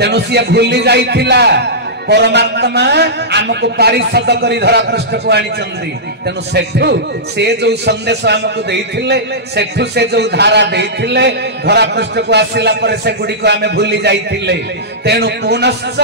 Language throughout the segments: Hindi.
तेणु सी भूली जाइथिला परमात्मा आमको पारिषद करी धरा पृष्ठ को आनी तेणु सेठू से जो संदेश आमको देइथिले सेठू से जो धारा देइथिले धरा पृष्ठ को आसिला पर से गुडी को आमे भूली जाइथिले तेणु पुनश्च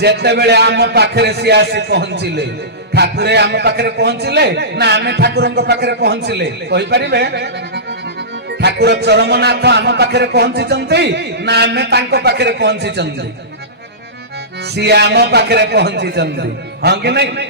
जेते बेले आम पाखरे सी आसी पहुंचिले ठाकुरे आम पाखरे पहुंचिले ना आमे ठाकुरन को पाखरे पहुंचिले कहि परिबे ठाकुर चरमनाथ आम पाखरे पहुंची चंती ना आमे तांको पाखरे पहुंची चंती सी आम पाखरे पहुंची चंती हां कि नहीं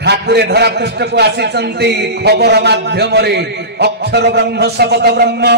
ठाकुरे धरा पृष्ठ को आसी चंती खबर माध्यम रे अक्षर ब्रह्म शब्द ब्रह्म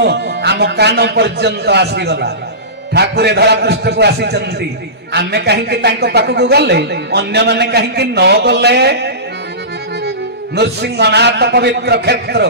आम कान पर्यंत आसी गला ठाकुरे धरा पृष्ठ को आसी चंती आमे कहीं के तांको पाख को गले अन्य माने कहीं के न गले नृसिंहनाथ पवित्र क्षेत्र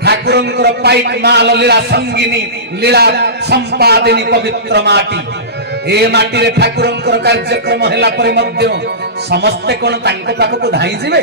ठाकुरंकर पाइक माल लीला संगिनी लीला संपादिनी पवित्र माटी ए माटी रे ठाकुरंकर कार्यक्रम हैला परे मध्य समस्ते कोन तांको पाखको धाई जिवे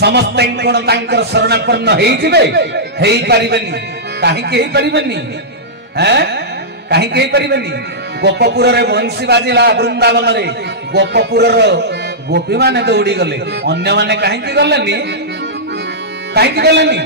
समस्ते कोन तांकर शरणापन्न हेई जिवे हेई परिबेनी काहे के हेई परिबेनी हैं काहे के हेई परिबेनी गोपपुर रे बंसी बाजिला वृंदावन रे गोपपुर रो गोपी माने दौड़ी गले अन्य माने काहे के गलेनी काहे के गलेनी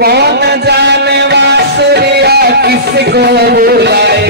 कौन जाने वासुरिया किसको बुलाए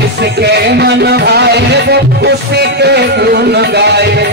किसके मन भाए वो उसी के गुण गाए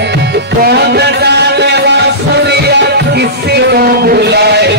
कौन जाने वासुरिया किसी को बुलाए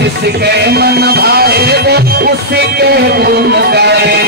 जिसके मन भाए वो उसी के गुण गाए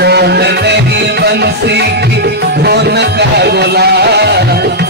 कौन नहीं बंसी की धुन का गोला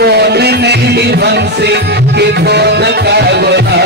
कौन नहीं बंसी की धुन का गोला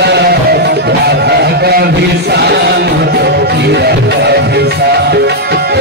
राधा का भी शाम तो हीरा का भी शाम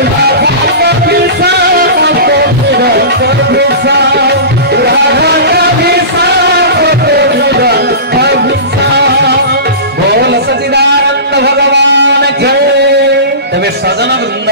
राधा का भी शाम तो हीरा का भी शाम राधा का भी शाम तो हीरा का भी शाम बोल सच्चिदानंद भगवान जय तबे सजन वृंद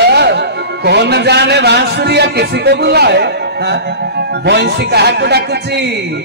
कौन जाने बांसुरिया किसी को बुलाए बंसी कहा को डाकुची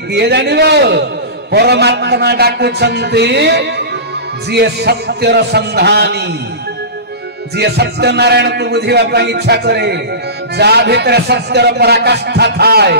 किए जानिबो परमात्मा डाकुचंती जिए सत्यर संधानी जिए सत्य नारायण को बुझिबा पई इच्छा करे जा भितर सत्यर पराकाष्ठा थाए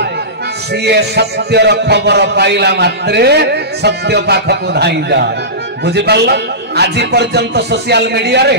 सीए सत्यर खबर पाइला मात्रे सत्य पाख को धाई जा बुझि पाल्ला आज पर्यंत सोशल मीडिया रे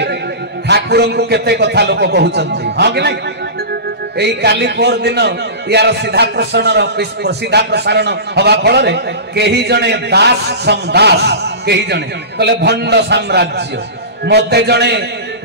ठाकुर को केते कथा लोक कहउचंती हां कि नहीं एई काली पोर दिन यार सीधा प्रसारण हवा फल रे केही जने दास समदास केही जने कहले भंड साम्राज्य मते जने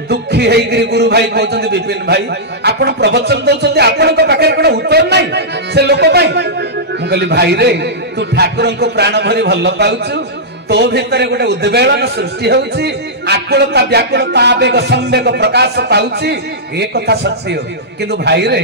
दुखी हेई गुरु भाई कहउचंती विपिन भाई आपण प्रवचन दउचंती आपण को पाखे कोन उत्तर नाही से लोक भाई मु कहली भाई रे तू ठाकुर को प्राण भरी भल पाउछु तो भितर गोटे उद्वेलन सृष्टि होउची आकुलता व्याकुलता आवेग संवेग प्रकाश पाउची ए कथा सत्य किंतु भाई रे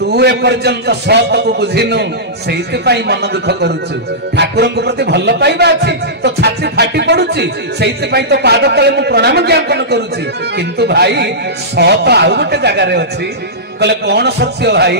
तू ए पर्यंत सत को बुझिनु सेति पई मन दुख करूछु ठाकुर को प्रति भल पाइबा अछि तो छाती फाटी पडुची सेति पई तो पाद तले मु प्रणाम ज्ञापन करूची किंतु भाई सत आउ गोटे जगह रे अछि कहले कोन सत्य भाई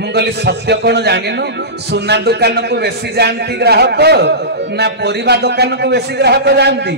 मुंगली सत्य कौन जानिनु सुना दुकान को बेसी जानती ग्राहक ना परिवा दुकान को बेसी ग्राहक जानती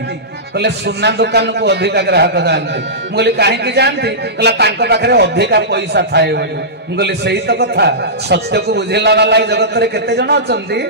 कहले सुना दुकान को अधिका ग्राहक जानती मुंगली काहे की जानती कहला तांको पाखरे अधिका पैसा थाए बोली मुंगली सही तो कथा सत्य को बुझेला वाला जगत रे केते जण अछंती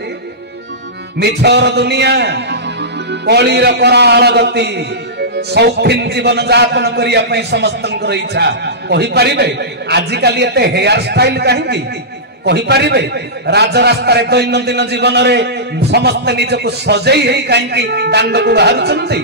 मिछर दुनिया कलिर कराल गति सौखीन जीवन यापन करिया पई समस्तंकर इच्छा कहि परिबे आजि काली एते हेयर स्टाइल काहेकि कहि परिबे राज रास्ता रे दैनंदिन जीवन रे समस्त निज को सजई हेई काहेकि दांड को बाहर चंती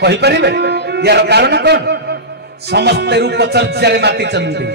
कहि परिबे यार कारण कोन समस्त रूप चर्चा रे माती चंती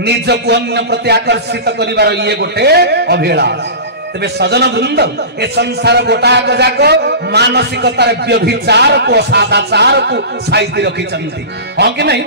निज को अन्य प्रति आकर्षित करिवार ये गोटे अभिलाष तबे सजन वृंद ए संसार गोटाक जाको मानसिकता व्यभिचार को सदाचार को साइति रखी चंती हां कि नहीं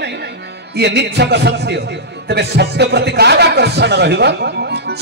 ये निच्छक सत्य तबे सत्य प्रति काग आकर्षण रहिबा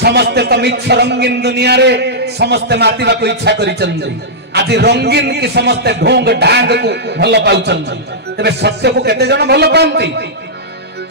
समस्त तो मिछ रंगीन दुनिया रे समस्त मातिबा को इच्छा करी चंती आज रंगीन की समस्त ढोंग ढांग को भल पाउचंती तबे सत्य को केते जण भल पाउंती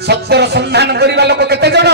सत्यर संधान करिबा लोक केते जण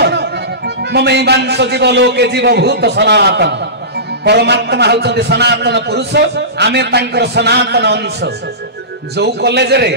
ममैवांश जीव लोके जीव भूत सनातन परमात्मा होचंती सनातन पुरुष आमे तांकर सनातन अंश जो कॉलेज रे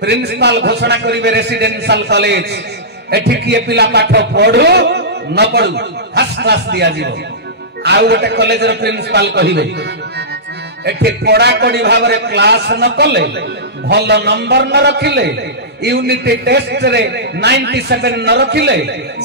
प्रिंसिपल घोषणा करिवे रेसिडेंशियल कॉलेज एठी किए पिला पाठ पढु न पढु फर्स्ट क्लास दिया जीवो आउ गोटे कॉलेज रो प्रिंसिपल कहिवे एठी पढ़ा कड़ी भाव रे क्लास न कले भल नंबर न रखिले यूनिटी टेस्ट रे 97 न रखिले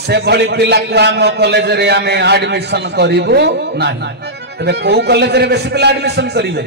से भली पिला को हम कॉलेज रे हमें एडमिशन करिवो नाही तबे को कॉलेज रे बेसी पिला एडमिशन करिवे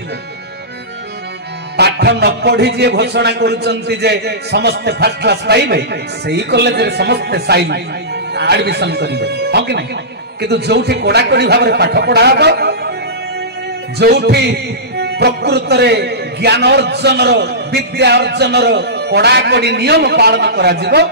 पाठ न पढ़ी जे घोषणा करूचंती जे समस्त फर्स्ट क्लास पाइबे सेही कॉलेज रे समस्त साइन एडमिशन करिवे हो कि नहीं किंतु जोठी कोडा कोडी भाव रे पाठ पढ़ा हबो जोठी प्रकृत रे ज्ञान अर्जन रो विद्या अर्जन रो कोडा कोडी नियम पालन करा जीवो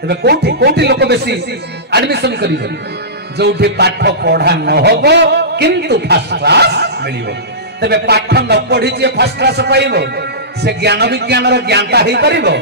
तबे कोठी कोठी लोक बेसी एडमिशन करिवे जोठी पाठ पढ़ा न होबो किंतु फर्स्ट क्लास मिलिबो तबे पाठ न पढ़ी जे फर्स्ट क्लास पाइबो से ज्ञान विज्ञान रो ज्ञानता हेई परिबो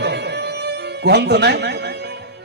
कहंतो ना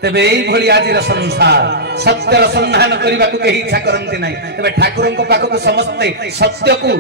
तबे एई भली आजिर संसार सत्यर संधान करबा को केही इच्छा करंती नाही तबे ठाकुरन को पाखो समस्ते सत्य को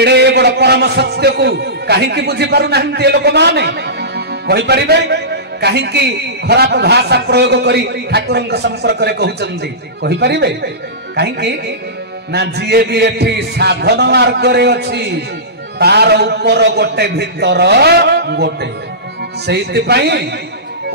एडे बड़ परम सत्य को काहे की बुझी पारु नाहंती लोक माने कहि परिबे काहे की खराब भाषा प्रयोग करी ठाकुरन को संपर्क रे कहउचंती कहि परिबे काहे की ना जिए भी एठी साधन मार्ग रे अछि तार ऊपर गोटे भीतर गोटे सेहिति पई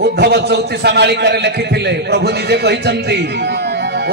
उद्धव चौतीसा मालिका रे लिखिथिले प्रभु निजे कहिचंती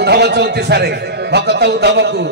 उद्धव चौतीसा रे भक्त उद्धव को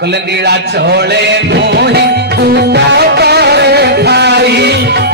कले नीला चले मोहि तुमा पारे भाई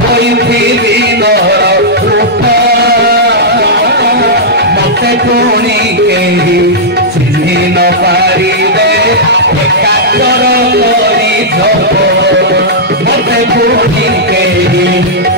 होइथि दिनर रूप मते कोणी केही चिन्हि न पारिबे एकाकर करी जप मते कोणी केही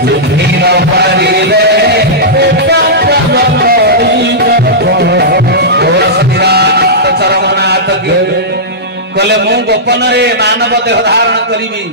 चिन्हि न पारिबे कले मु गोपन रे मानव देह धारण करिवि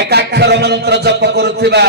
एकाक्षर मंत्र जप करुथिबा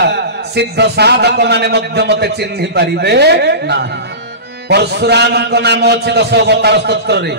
सिद्ध साधक माने मध्य मते चिन्हि पारिबे ना परशुराम को नाम अछि 10 अवतार स्तोत्र रे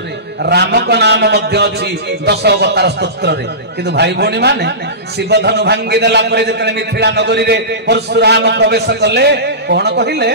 राम को नाम मध्य अछि 10 अवतार स्तोत्र रे किंतु भाई भौणी माने शिव धनु भांगी देला परे जतने मिथिला नगरी रे परशुराम प्रवेश कले कोन कहिले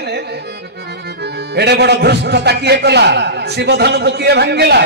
एडे बड़ धृष्टता किए कला शिव धनु को किए भांगिला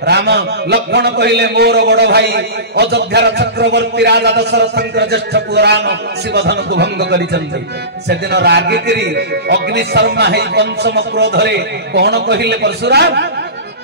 राम लक्ष्मण कहिले मोर बड़ भाई अयोध्यार चक्रवर्ती राजा दशरथंकर ज्येष्ठ पुत्र राम शिव धनु को भंग करिसंती सेदिन रागिगिरी अग्नि शर्मा है पंचम क्रोध रे कोन कहिले परशुराम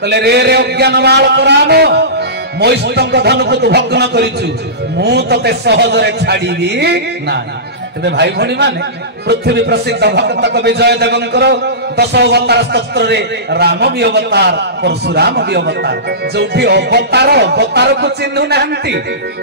कले रे रे अज्ञान बालक राम मोइष्टंक धनु को तू भग्न करिछु मु तते सहज रे छाडीबी ना तबे भाई भौणी माने पृथ्वी प्रसिद्ध भक्त कवि जयदेवंकर 10 अवतार स्तोत्र रे राम भी अवतार परशुराम भी अवतार जोठी अवतार को चिन्हु नाहंती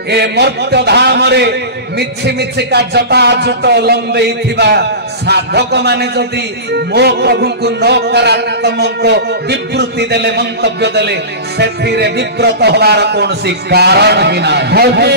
ए मर्त्य धाम रे मिछि मिछि का जटा जुट लंबेई थिबा साधक माने जदी मो प्रभु को नकारात्मक विवृत्ति देले मंतव्य देले सेथि रे विव्रत होवार कोनसी कारण ही ना हरि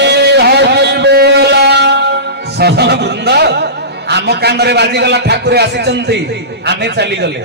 हरि बोला सजन वृंद आम कान रे बाजी गला ठाकुर आसीचंती आमे चली गले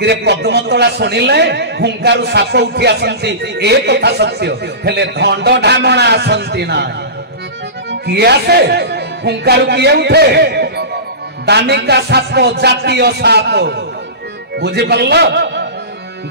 गिरे पद्म तोला सुनिले हुंकारु साप उठी आसंती ए कथा सत्य हेले धंड ढामणा आसंती ना किए आसे हुंकारु किए उठे दानिका साप जातीय साप बुझी परलो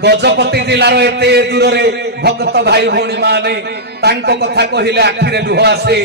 गजपति जिलार एते दूर रे भक्त भाई भौणी माने तांको कथा कहिले आखिरे लुह आसे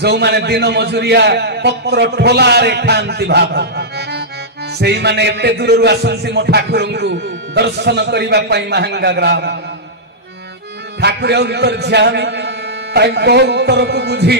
जो माने दिन मजुरिया पत्र ठोला रे खांती भाव सेही माने एते दूर रु आसंती मो ठाकुरंकु दर्शन करिबा पई महंगा ग्राम ठाकुर उत्तर ध्यान तांको उत्तर को बुझी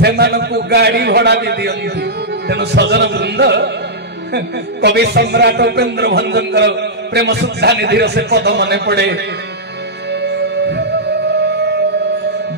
सेमानकु गाड़ी भड़ा भी दियंती तेनु सजन वृंद कवि सम्राट उपेंद्र भंजनकर प्रेम सुधा निधिर से पद मने पड़े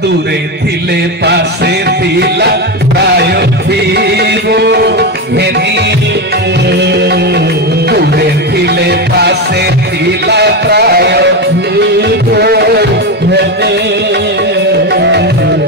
दूरे थिले पासे थिला प्राय थीबो हेनी दूरे थिले पासे थिला प्राय थीबो हेनी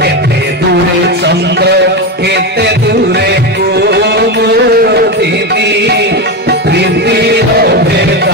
केते दूरे चंद्र केते दूरे कुमुदिनी प्रीति भेद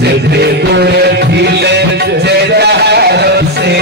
जेते दूरे थिले जे जहार से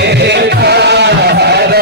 तार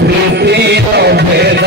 प्रीति भेद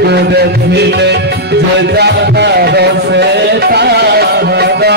ठाकुर मिले जो जाकर से तारा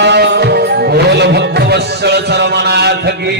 बोल भक्त वत्सल चरमनाथ की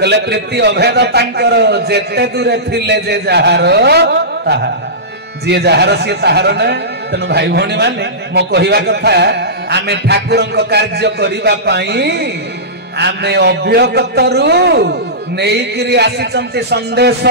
कले प्रीति अभेद तांकर जेते दूरे थिले जे जहार ताहार जी जहार सी ताहार ने तेणु भाई भौणी माने मो कहिबा कथा आमे ठाकुरंक कार्य करिबा पई आमे अभ्यगतरू नेइकिरी आसीचंती संदेश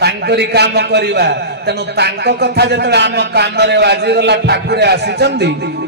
तांकरी काम करिबा तेणु तांको कथा जेतले आम कानरे बाजी गला ठाकुरे आसीचंती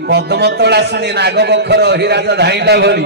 पद्मतळा सुनी नागबखर हिराज धाइला भली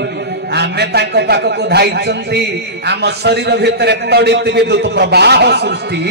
आमे तांको पाखकु धाइचंती आम शरीर भितरे तडित विद्युत प्रवाह सृष्टि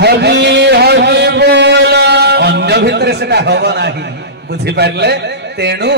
हरि हरि बोला अन्य भितरे सेटा हबो नाही बुझी पारले तेणु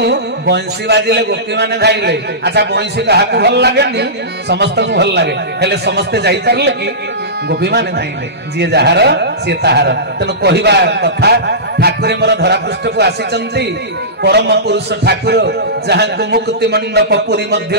बंसी बाजिले गोपी माने धाइले अच्छा बंसी काहाकु भल लागेनी समस्त को भल लागे हेले समस्ते जाई पारले कि गोपी माने धाइले जी जहार सी ताहार तेणु कहिबा कथा ठाकुरे मोर धरा पृष्ठ को आसीचंती परम पुरुष ठाकुर जहां को मुक्ति मंडप पुरी मध्य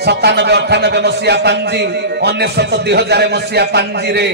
97-98 मसिया पांजी 99-2000 मसिया पांजी रे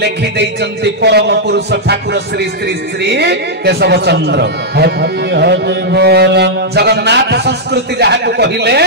लेखि देइचंती परम पुरुष ठाकुर श्री श्री श्री केशव चंद्र जगन्नाथ संस्कृति जहां को कहिले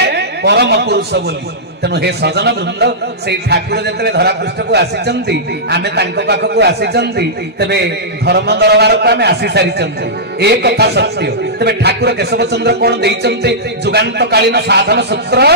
परम पुरुष बोली तेणु हे सजन वृंद से ठाकुर जेतले धरा पृष्ठ को आसीचंती आमे तांको पाखकु आसीचंती तबे धर्म दरबार को आमे आसी सारिचंती ए कथा सत्य तबे ठाकुर केशव चंद्र कोन देइचंती जुगांत कालीन साधन सूत्र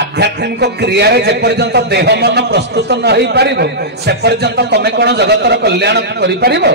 आध्यात्मिक क्रिया रे जे पर्यंत देह मन प्रस्तुत न होई पारिबो से पर्यंत तमे कोन जगतर कल्याण करि पारिबो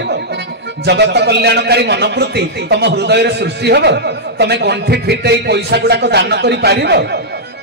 जगत कल्याणकारी मनोवृत्ति तम हृदय रे सृष्टि हबो तमे कंठी ठिटई पैसा गुडाको दान करि पारिबो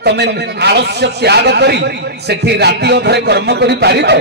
तमे आलस्य त्याग करी सेठी राति अधरे कर्म करि पारिबो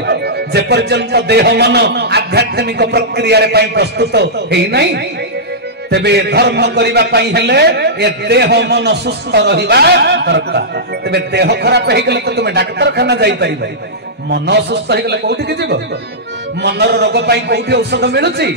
जे पर्यंत देह मन आध्यात्मिक प्रक्रिया रे पई प्रस्तुत हेई नै तेबे धर्म करिबा पई हेले ए देह मन सुस्थ रहिबा दरकार तेबे देह खराब हे गेले तो तुमे डॉक्टर खाना जाई पारिबे मन सुस्थ हे गेले कोठी के जीवो मनर रोग पाई कोठी औषध मिलुची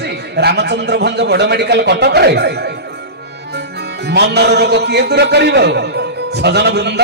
रामचंद्र भंज बड़ मेडिकल कटक रे मनर रोग किए दूर करिवो सजन वृंद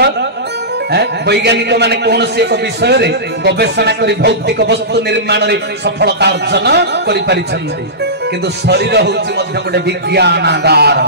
वैज्ञानिक माने कौन से एक विषय रे गवेषणा करी भौतिक वस्तु निर्माण रे सफलता अर्जन करि परिछन्ती किंतु शरीर होउची मध्य गोटे विज्ञानागार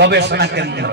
गवेषणा केंद्र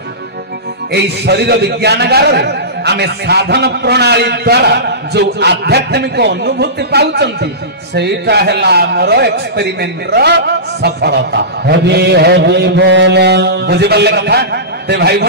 एई शरीर विज्ञानागार रे आमे साधन प्रणाली द्वारा जो आध्यात्मिक अनुभूति पाउचंती सेटा हैला हमर एक्सपेरिमेंट रो सफलता हरि हरि बोला बुझि पल्ले कथा ते भाई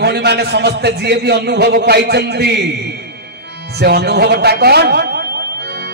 भौणी माने समस्त जे भी अनुभव पाइचंती से अनुभवटा कोन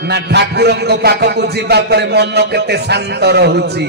ना ठाकुरंक पाखकु जीवा परे मन केते शांत रहूची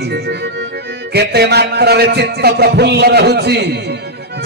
केते मात्रा रे चित्त प्रफुल्ल रहूची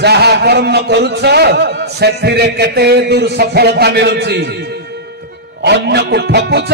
जहा कर्म करूछ सेथिरे केते दूर सफलता मिलुची अन्य को ठकुछ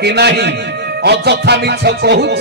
कि नाही अजथा मिछ कहूछ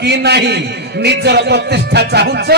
कि नाही निजर प्रतिष्ठा चाहूछ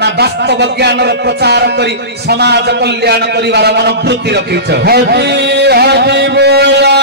ना वास्तव ज्ञान रो प्रचार करी समाज कल्याण करिवार मनोवृत्ति रखिछ हरि हरि बोला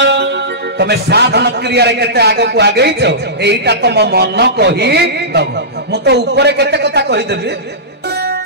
तमे साधन क्रिया रे केते आगो को आगेइछ एईटा तम मन कहि दब मु तो ऊपर केते कथा कहि देबी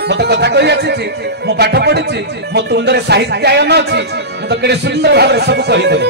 मत कथा कहि आछि मु पाठ पढिछि मो तुंडरे साहित्यायन अछि मु तो केडे सुंदर भाबरे सब कहि देबी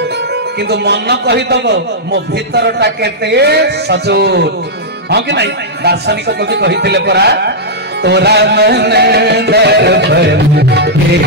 किंतु मन कहि दब मो भीतरटा केते सजोट हां कि नाही दार्शनिक कवि कहिथिले परा तोरा मन दर्पण के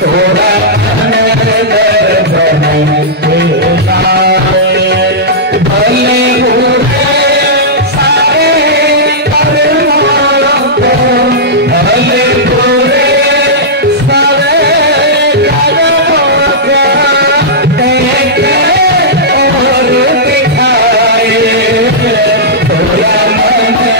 तोरा मन दर्पण के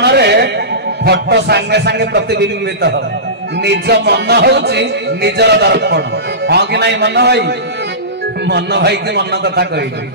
भले फटो सांगे सांगे प्रतिबिंबित हो निज मन होची निजर दर्पण हां कि नाही मन भाई के मन कथा कहिली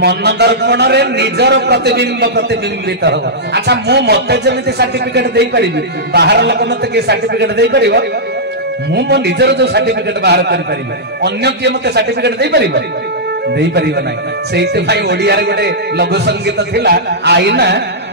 मन दर्पण रे निजर प्रतिबिंब प्रतिबिंबित हो अच्छा मु मते जेमिति सर्टिफिकेट देई परिबी बाहर लोक मते के सर्टिफिकेट देई परिबो मु मो निजर जो सर्टिफिकेट बाहर करि परिबी अन्य के मते सर्टिफिकेट देई परिबो दे परिबो नै सेइते भाई ओडिया रे गोटे लघु संगीत थिला आईना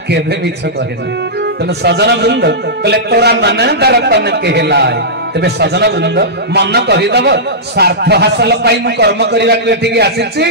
केबे मिछ कहे नै तने सजन बृंद कले तोरा मन दर तन कहलाय तबे सजन बृंद मन कहि दब स्वार्थ हासिल पाई मु कर्म करिवा के ठीक आसीछि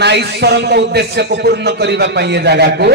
ना ईश्वर को उद्देश्य को पूर्ण करिवा पाई ए जगह को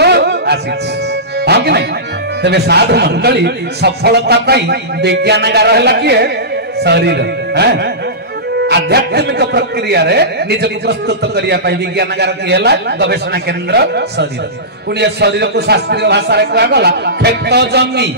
आसीछि हां कि नै तबे साधु मंडली सफलता पाई विज्ञानगार हला किए शरीर हैं आध्यात्मिक प्रक्रिया रे निज को प्रस्तुत करिया पाई विज्ञानगार की हला गवेषणा केंद्र शरीर पुणी शरीर को शास्त्रीय भाषा रे कहा गला खेत जमी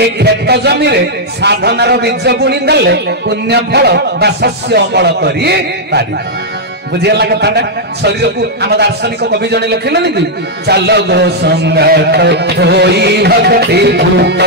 ए खेत जमी रे साधनार बीज बुणी देले पुण्य फल बा शस्य अमल करी पारी बुझियाला कथाटा शरीर को आम दार्शनिक कवि जने लिखिलेनि कि चल गो संगत होई भक्ति भूत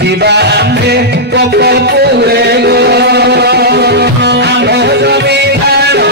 जीवांगे कपूरे गो आम जमी धारो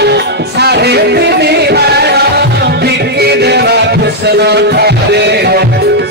साढ़े तीन हारो बिकी देवा कृष्ण ठारे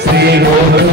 श्री गुरु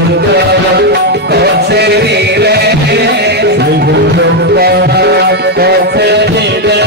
कचेरी रे श्री गुरु कचेरी रे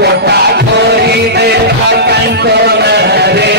पटा कोई दे कांको रे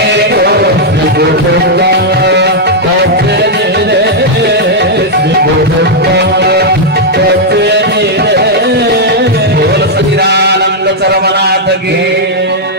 श्री गुरु कचेरी रे श्री गुरु कचेरी रे बोल सचिदानंद चरमनाथ की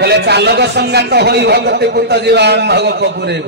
कले चालक संगात होई भगति पुत जीवन भगवपुरे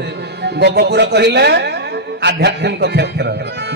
गोपपुर कहिले आध्यात्मिक क्षेत्र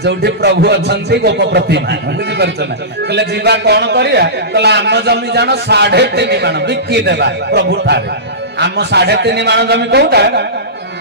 जोठी प्रभु अछंती गोप प्रतिमा बुझी परछ ना कले जीवा कोन करिया कला आम जमी जानो 3.5 माण बिक्की देबा प्रभु ठारे आम 3.5 माण जमी कोटा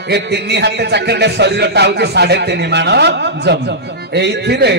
ए 3 हाथे चाकरे शरीर टा होची 3.5 माण जमी एइथिरे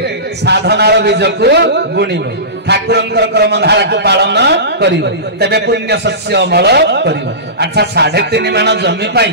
साधनार बीज को बुणीबो ठाकुरंकर कर्मधारा को पालन करिवो तबे पुण्य शस्य अमल करिवो अच्छा 3.5 माण जमी पाई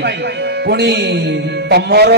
पुणी तमर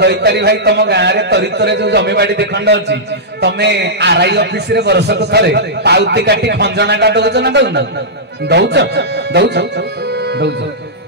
दैतारी भाई तम गाँव रे तरितरे जो जमीबाड़ी देखंड अछि तमे आरआई ऑफिस रे वर्ष को थरे पाउती काटी खंजनाटा दउछ ना दउछ दउछ दउछ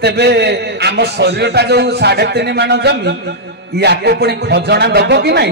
तबे आम शरीरटा जो 3.5 माण जमी याको पुणी खजना दबो कि नाही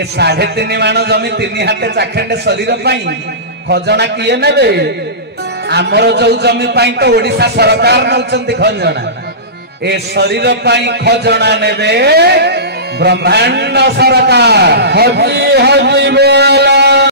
ए 3.5 माण जमी 3 हाथे चाखंडे शरीर पाई खजना किए नेबे आमर जो जमी पाई तो ओडिशा सरकार नउचंती खजना ए शरीर पाई खजना नेबे ब्रह्मांड सरकार हजी हजी बोला